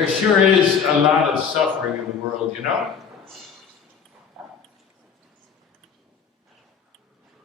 There sure is a lot of suffering in the world, you know?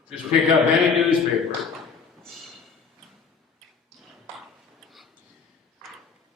Just pick up any newspaper.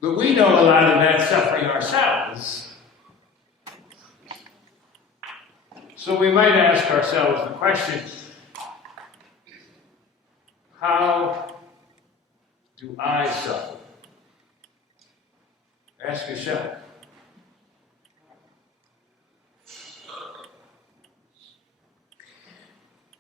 But we know a lot of that suffering ourselves. So we might ask ourselves the question, how do I suffer? Ask yourself.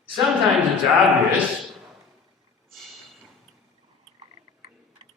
Sometimes it's obvious,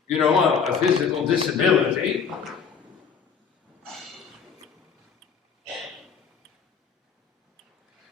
you know, a physical disability.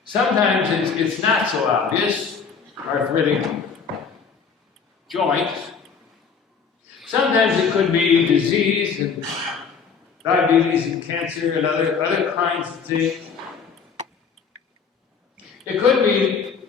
Sometimes it's not so obvious, arthritic joints. Sometimes it could be disease and diabetes and cancer and other kinds of things. It could be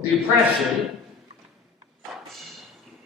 depression,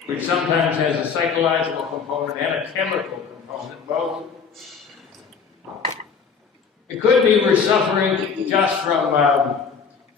which sometimes has a psychological component and a chemical component, both. It could be we're suffering just from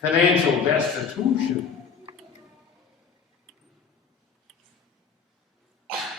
financial destitution.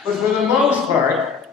But for the most part,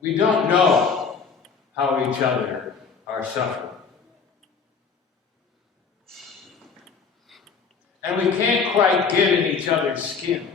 we don't know how each other are suffering. And we can't quite get in each other's skin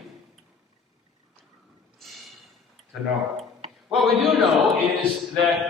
to know. What we do know is that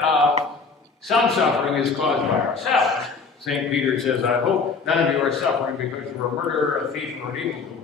some suffering is caused by ourselves. St. Peter says, I hope none of you are suffering because you're a murderer, a thief, or an evildoer.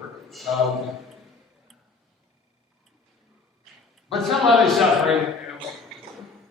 But some other suffering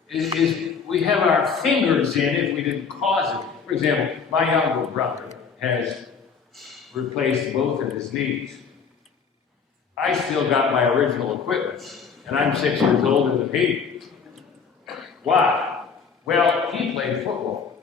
is we have our fingers in if we didn't cause it. For example, my younger brother has replaced both of his knees. I still got my original equipment, and I'm 6 years older than he. Why? Well, he played football.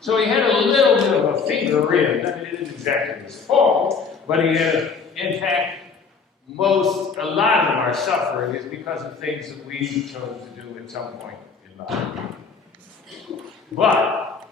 So he had a little bit of a finger in. I mean, it isn't exactly his fault, but he had, in fact, a lot of our suffering is because of things that we chose to do at some point in life. But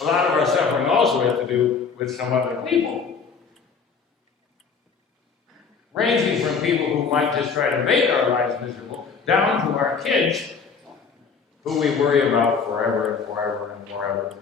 a lot of our suffering also has to do with some other people. Ranging from people who might just try to make our lives miserable, down to our kids, who we worry about forever and forever and forever.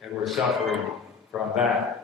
And we're suffering from that.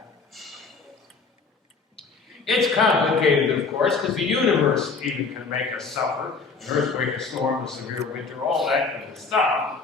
It's complicated, of course, because the universe even can make us suffer. An earthquake, a storm, a severe winter, all that kind of stuff.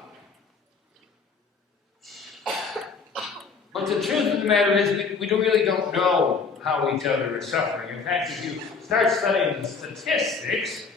But the truth of the matter is we really don't know how each other is suffering. In fact, if you start studying the statistics,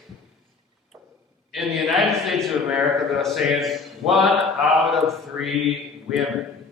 in the United States of America, they're saying 1 out of 3 women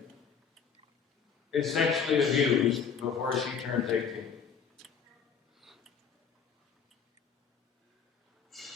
is sexually abused before she turns 18.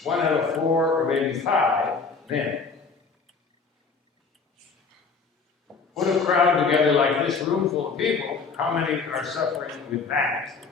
1 out of 4 or maybe 5 men. Put a crowd together like this room full of people, how many are suffering with that?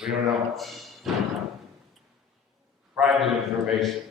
We don't know. Private information.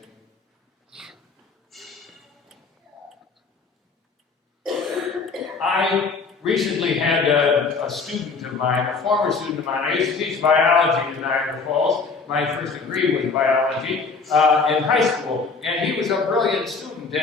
I recently had a student of mine, a former student of mine. I used to teach biology in Niagara Falls. My first degree was biology in high school. And he was a brilliant student,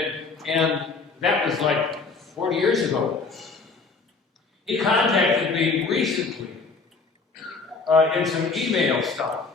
and that was like 40 years ago. He contacted me recently in some email stuff.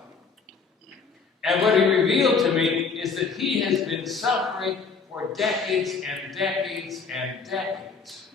And what he revealed to me is that he has been suffering for decades and decades and decades.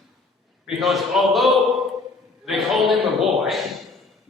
Because although they called him a boy,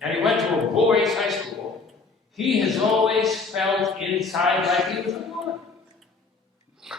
and he went to a boys' high school, he has always felt inside like he was a boy.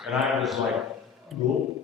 And I was like, no.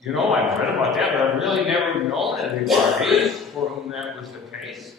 You know, I've read about that, but I've really never known anybody for whom that was the case.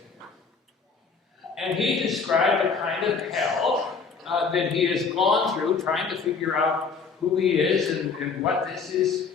And he described a kind of hell that he has gone through trying to figure out who he is and what this is,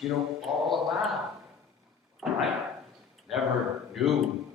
you know, all about. I never knew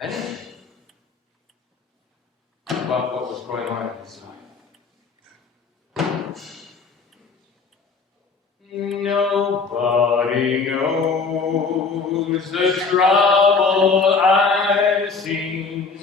anything about what was going on in his life. Nobody knows the trouble I've seen.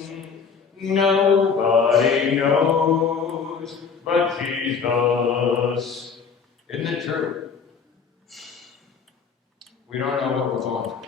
Nobody knows but Jesus. Isn't it true? We don't know what we're going through.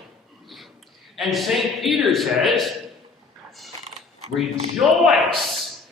And St. Peter says, rejoice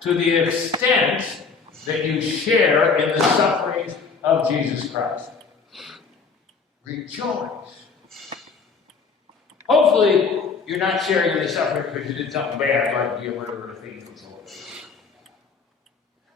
to the extent that you share in the sufferings of Jesus Christ. Rejoice. Hopefully, you're not sharing in the suffering because you did something bad, like be a murderer, a thief, and so on.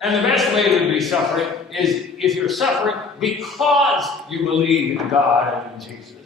And the best way to be suffering is if you're suffering because you believe in God and in Jesus.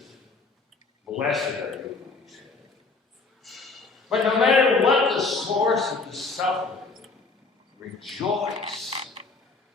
Blessed are you, he said. But no matter what the source of the suffering, rejoice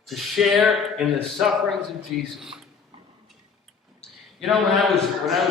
to share in the sufferings of Jesus. You know, when I was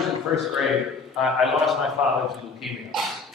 in first grade, I lost my father to leukemia.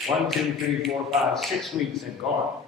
1, 2, 3, 4, 5, 6 weeks and gone.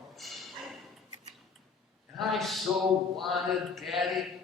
And I so wanted Daddy.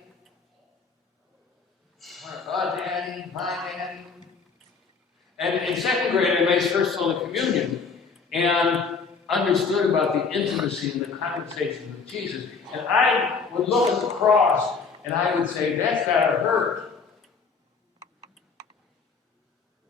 Daddy, my Daddy. And in second grade, I made first Holy Communion and understood about the intimacy and the conversation with Jesus. And I would look at the cross and I would say, that's gotta hurt.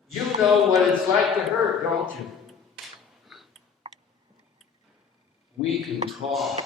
You know what it's like to hurt, don't you? We can talk.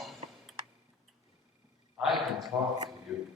I can talk to you.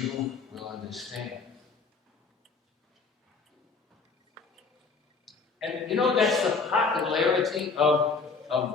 You will understand. And you know, that's the popularity of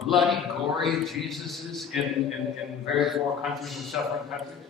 bloody, gory Jesuses in very poor countries and suffering countries.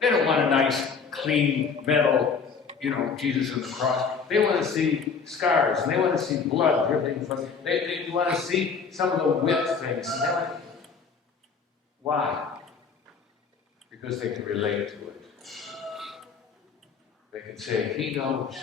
They don't want a nice, clean, metal, Jesus on the cross. They want to see scars, and they want to see blood dripping from. They want to see some of the whipped things. And why? Because they can relate to it. They can say, he knows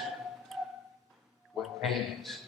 what pain is.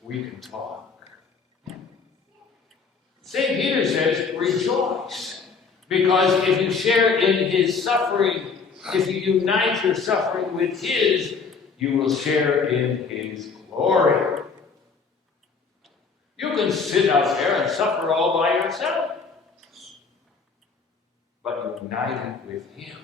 We can talk. St. Peter says, rejoice. Because if you share in his suffering, if you unite your suffering with his, you will share in his glory. You can sit out there and suffer all by yourself. But united with him,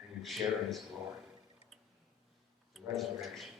and you share in his glory. The resurrection.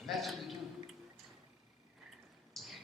And that's what we do.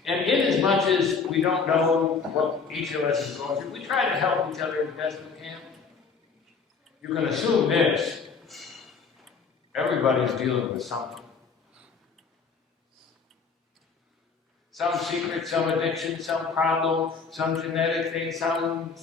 And inasmuch as we don't know what each of us is going through, we try to help each other as best we can. You can assume this. Everybody's dealing with something. Some secret, some addiction, some problem, some genetic thing, something.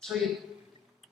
So you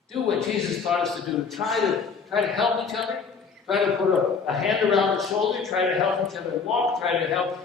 do what Jesus taught us to do. Try to help each other. Try to put a hand around the shoulder. Try to help each other walk. Try to help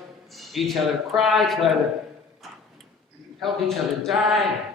each other cry. Try to help each other die.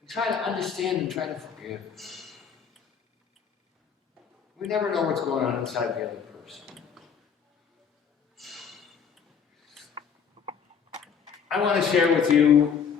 And try to understand and try to forgive. We never know what's going on inside the other person. I want to share with you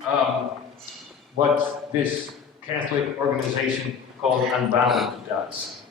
what this Catholic organization called Unbound does.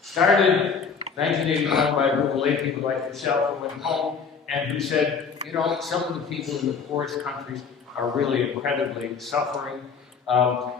Started 1981 by a group of lay people like yourself who went home and who said, some of the people in the poorest countries are really incredibly suffering.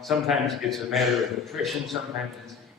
Sometimes it's a matter of nutrition, sometimes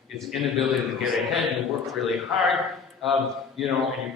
it's inability to get ahead. You work really hard, and you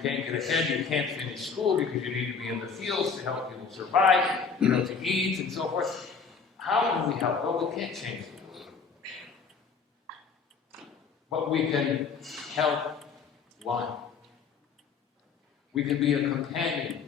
can't get ahead. You can't finish school because you need to be in the fields to help people survive, to eat and so forth. How do we help? Well, we can't change the world. But we can help one. We can be a companion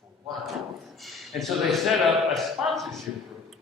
for one. And so they set up a sponsorship group.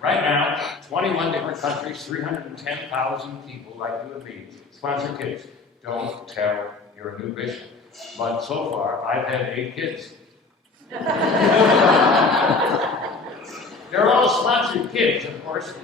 Right now, 21 different countries, 310,000 people like you and me sponsor kids. Don't tell your new bishop. but so far I've had 8 kids. They're all sponsored kids, of course.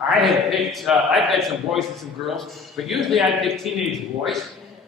I've had some boys and some girls, but usually I pick teenage boys.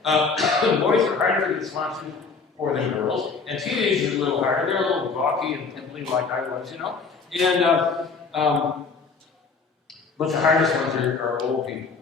The boys are harder to get sponsored for than girls, and teenagers are a little harder. They're a little gawky and pimply like I was, you know. But the hardest ones are old people.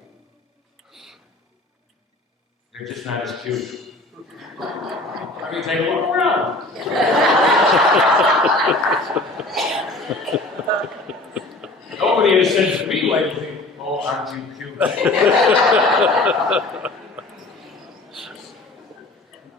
They're just not as cute. I mean, take a look around. Nobody has said to me lately, "Oh, aren't you cute?"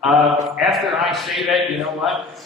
After I say that, you know what?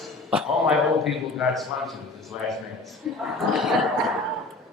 All my old people got sponsored with this last dance.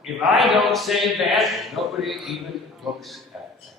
If I don't say that, nobody even looks at that.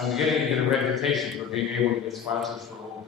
I'm beginning to get a reputation for being able to get sponsors for old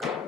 people.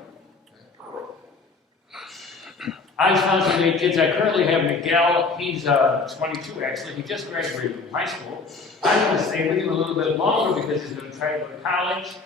I sponsored 8 kids. I currently have Miguel. He's 22 actually. He just graduated from high school. I'm going to stay with him a little bit longer because he's going to try to go to college,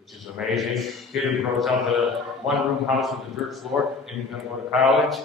which is amazing. Kid who grows up in a one-room house with a dirt floor and he's going to go to college.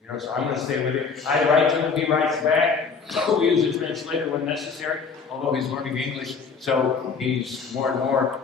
You know, so I'm going to stay with him. I write to him, he writes back. So we use a translator when necessary, although he's learning English, so he's more and more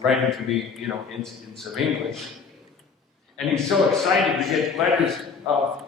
writing to me, you know, in some English. And he's so excited to get letters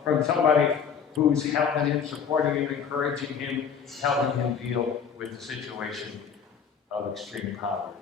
from somebody who's helping him, supporting him, encouraging him, helping him deal with the situation of extreme poverty.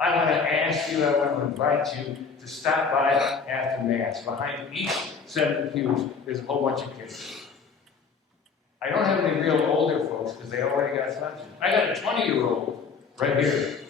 I want to ask you, I want to invite you to stop by after Mass. Behind each set of pews, there's a whole bunch of kids. I don't have any real older folks because they already got sponsored. I got a 20-year-old right here,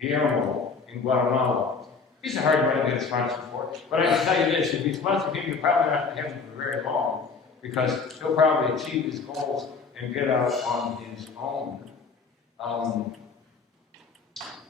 Guillermo, in Guatemala. He's a hard one to get a sponsor for. But I can tell you this, if you sponsor him, you're probably not going to have him for very long because he'll probably achieve his goals and get out on his own.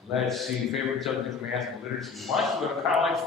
Let's see, favorite subject, math and literacy. He wants to go to college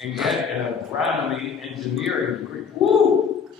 and get an agronomy engineering degree. Woo!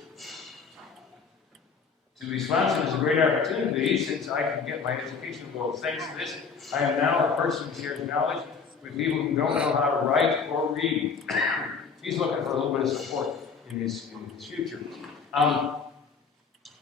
To be sponsored is a great opportunity since I can get my educational goals. Thanks to this, I am now a person who shares knowledge with people who don't know how to write or read. He's looking for a little bit of support in his future.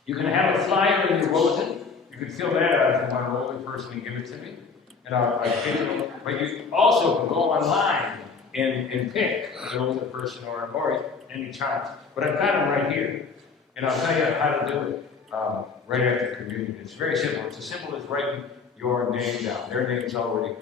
You can have a flyer in your bulletin. You can fill that out if you want an older person and give it to me. And but you also can go online and pick an older person or any child. But I've got them right here. And I'll tell you how to do it right after communion. It's very simple. It's as simple as writing your name down. Their name's already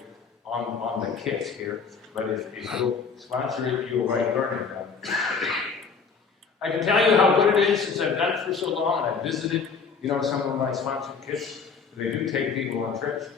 on the kit here. But if you'll sponsor it, you'll write your name down. I can tell you how good it is since I've done it for so long and I've visited, you know, some of my sponsored kits. They do take people on trips.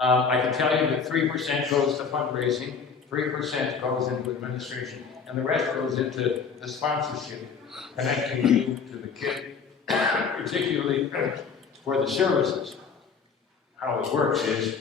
I can tell you that 3% goes to fundraising, 3% goes into administration, and the rest goes into the sponsorship, connecting you to the kit, particularly for the services. How it works is,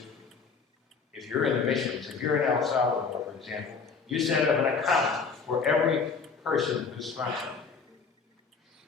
if you're in the missions, if you're in El Salvador, for example, you set up an account for every person who's sponsored.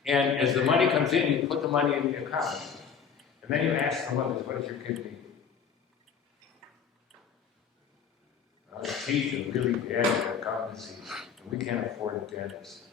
And as the money comes in, you put the money in the account. And then you ask the mothers, what does your kid need? His teeth are really bad with gum disease, and we can't afford a dentist.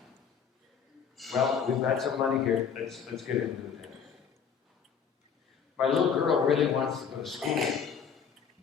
Well, we've got some money here. Let's get into the dentist. My little girl really wants to go to school,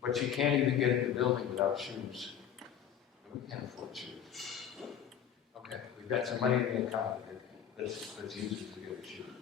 but she can't even get in the building without shoes. And we can't afford shoes. Okay, we've got some money in the account. Let's use it to get her shoes.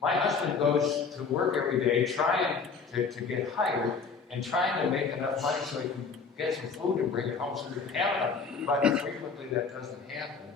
My husband goes to work every day trying to get hired and trying to make enough money so he can get some food and bring it home so we can have enough. But frequently that doesn't happen.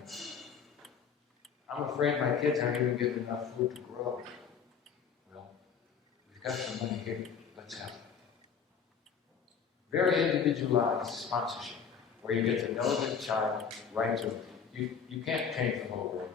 I'm afraid my kids aren't even getting enough food to grow. Well, we've got some money here. Let's have it. Very individualized sponsorship, where you get to know the child right to them. You can't change the whole world.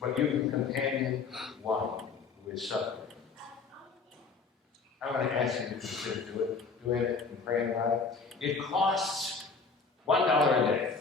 But you can companion one who is suffering. I want to ask you to consider doing it and praying about it. It costs $1 a day,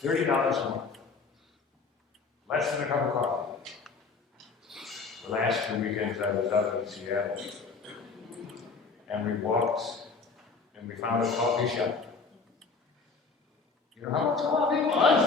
$30 a month, less than a cup of coffee. The last 2 weekends I was up in Seattle. And we walked and we found a coffee shop. You know how much coffee was?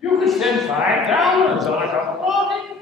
You could spend $5 on a cup of coffee.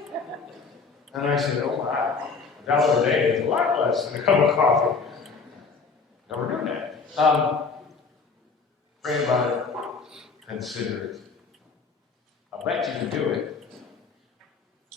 And I said, oh my, $1 a day is a lot less than a cup of coffee. Never do that. Pray about it. Consider it. I'll bet you can do it.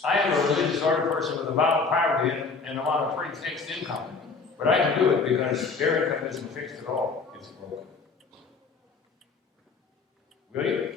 I am a religious order person with a violent poverty and I'm on a pretty fixed income. But I can do it because their income isn't fixed at all. It's broken. Will you?